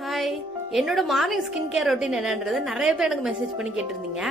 ஹாய், என்னோட morning skin care routine என்னன்றது நிறைய பேர் எனக்கு மெசேஜ் பண்ணி கேட்டிருந்தீங்க.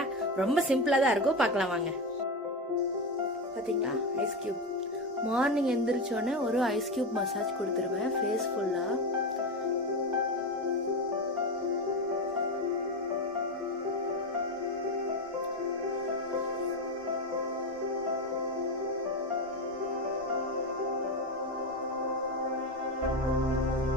ரொம்ப சிம்பிளா தான் இருக்கும், பார்க்கலாம் வாங்க. பாத்தீங்களா, ஐஸ் கியூப். மார்னிங் எந்திரிச்சோடனே ஒரு ஐஸ் கியூப் மசாஜ் கொடுத்துருவேன் ஃபேஸ் ஃபுல்லா.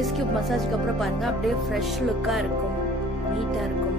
ஐஸ் கியூப் மசாஜ்க்கு அப்புறம் பாருங்க, அப்படியே ஃப்ரெஷ் லுக்காக இருக்கும், நீட்டாக இருக்கும்.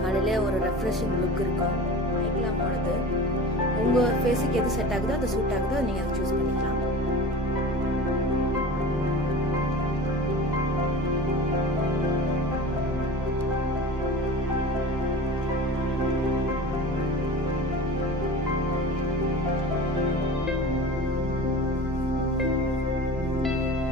காலையிலே ஒரு ரெஃப்ரெஷிங் லுக் இருக்கும். நைட்லாமோடது உங்கள் ஃபேஸுக்கு எது செட் ஆகுதோ, அது சூட் ஆகுதோ, நீங்கள் அதை சூஸ் பண்ணிக்கலாம்.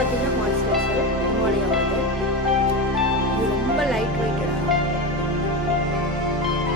பார்த்தீங்கன்னா மாய்ஸ்சரைசர் ஹிமாலயா வந்து இது ரொம்ப லைட் வெயிட்டடாக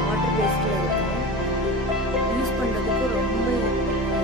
வாட்டர் பேஸ்டில் இருக்கும். யூஸ் பண்ணுறதுக்கு ரொம்ப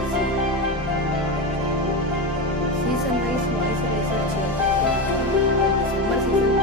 easy. Season wise moisturiser change summer season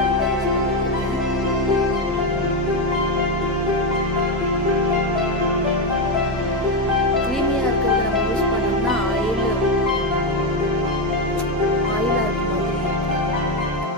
க்ரீமியாக இருக்கிறத நம்ம யூஸ் பண்ணோம்னா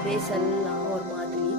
ஃபேஸ் எல்லாம் ஒரு மாதிரி.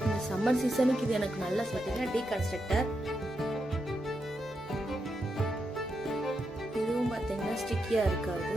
இந்த சம்மர் சீசனுக்கு இது எனக்கு நல்லா பார்த்தீங்கன்னா டீகன்ஸ்ட்ரக்டர். பார்த்தீங்கன்னா ஸ்டிக்கியா இருக்காது.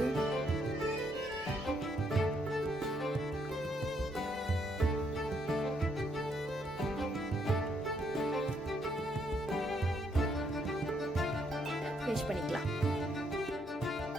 ஃபினிஷ் பண்ணிக்கலாம்.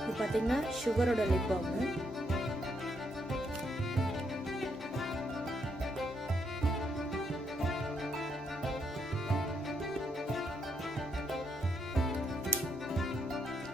இது பார்த்தீங்கன்னா சுகரோட லிப் பாம்.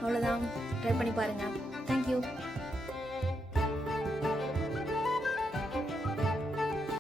அவ்வளோதான், ட்ரை பண்ணி பாருங்க. தேங்க்யூ.